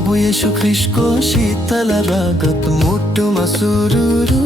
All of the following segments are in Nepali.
प्रभु येशू ख्रिस्टको शीतल रगत मुटुमा सुरुरु।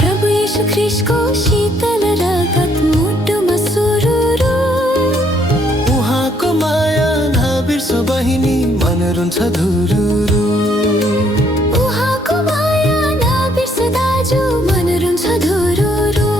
प्रभु येशू ख्रिस्टको शीतल रगत मुटुमा सुरुरु। उहाँको माया नबिर्सो बहिनी मन रुन्छ धुरुरु। उहाँको माया नबिर्सो दाजु मन रुन्छ धुरुरु।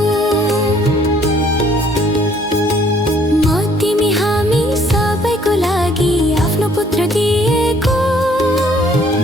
म तिमी हामी सबैको लागि आफ्नो पुत्र दिएको।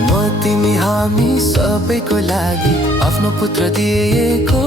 म तिमी हामी सबैको लागि आफ्नो पुत्र दिएको।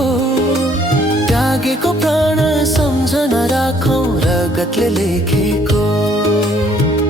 त्यागेको प्राण सम्झना राखौं रगतले लेखेको।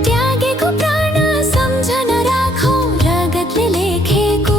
त्यागेको प्राण सम्झना राखौं रगतले लेखेको।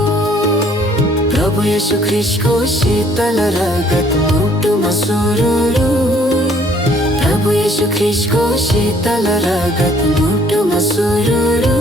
प्रभु येशू ख्रिस्टको शीतल रगत मुटुमा सुरुरु। प्रभु येशू ख्रिस्टको शीतल रगत मुटुमा सुरुरु।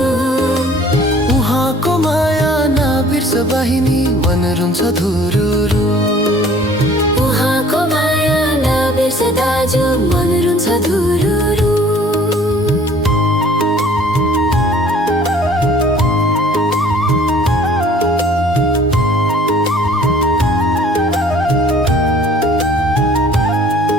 उहाँको माया नबिर्स बहिनी मन रुन्छ धुरुरु। उहाँको माया नबिर्स दाजु मन रुन्छ धुरुरु।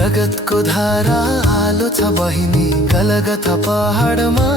रगतको धारा आलो छ बहिनी गलगथा पहाडमा।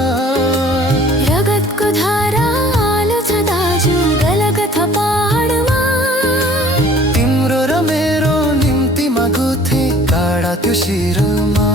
रगतको धारा आलो छ दाजु गलगथा पहाडमा। तिम्रो र मेरो निम्तिमा गुथे काँडा त्यो शिरमा।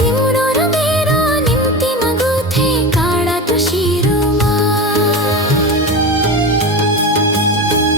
तिम्रो र मेरो निम्तिमा गुथे काँडा त्यो शिरमा।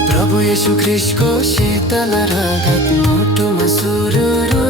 प्रभु येशू ख्रिस्टको शीतल रगत मुटुमा सुरुरु।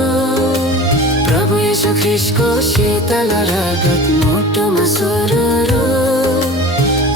प्रभु येशू ख्रिस्टको शीतल रगत मुटुमा सुरुरु।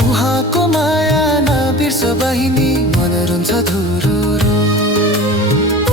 उहाँको माया नबिर्स बहिनी मन रुन्छ धुरुरु।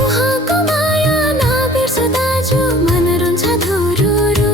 उहाँको माया नबिर्स दाजु मन रुन्छ धुरुरु।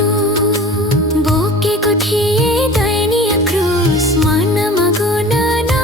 बोकेको थिए दैनीय क्रुस मनमा गुनाना।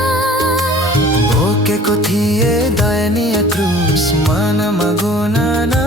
बोकेको थिए दयनीय क्रुस मनमा गुनाना।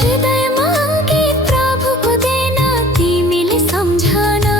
हृदयमा अङ्कित प्रभुको देन तिमीले सम्झना।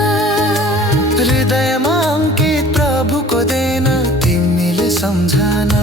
हृदयमा अङ्कित प्रभुको देन तिमीले सम्झना।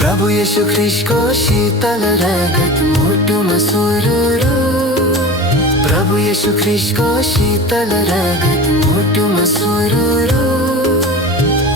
प्रभु येशू ख्रिस्टको शीतल रगत मुटुमा सुरुरु। प्रभु येशू ख्रिस्टको शीतल रगत मुटुमा सुरुरु।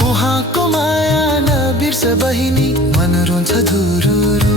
उहाँको माया नबिर्स बहिनी मन रुन्छ धुरुरु।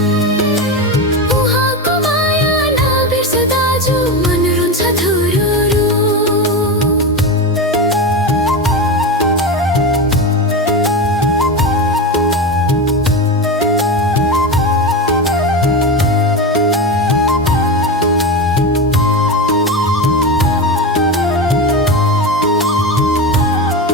उहाँको माया नबिर्स दाजु मन रुन्छ धुरुरु।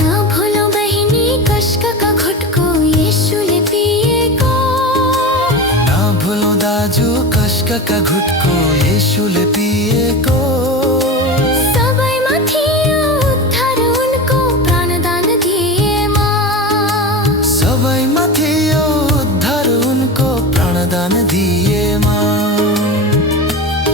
नभुलौ बहिनी कष्टका घुटको येशूले पिएको। नभुलौ दाजु कष्टका घुटको येशूले पिएको। सबैमा थियो उद्धार उनको प्राणदान दिएमा। सबैमा थियो उद्धार उनको प्राणदान दिएमा।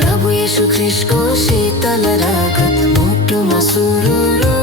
प्रभु येशू ख्रिस्टको शीतल रगत मुटुमा सुरुरु।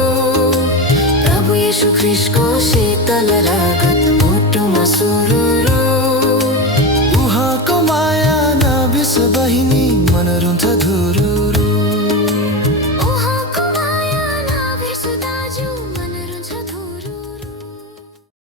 प्रभु येशू ख्रिस्टको शीतल रगत मुटुमा सुरुरु।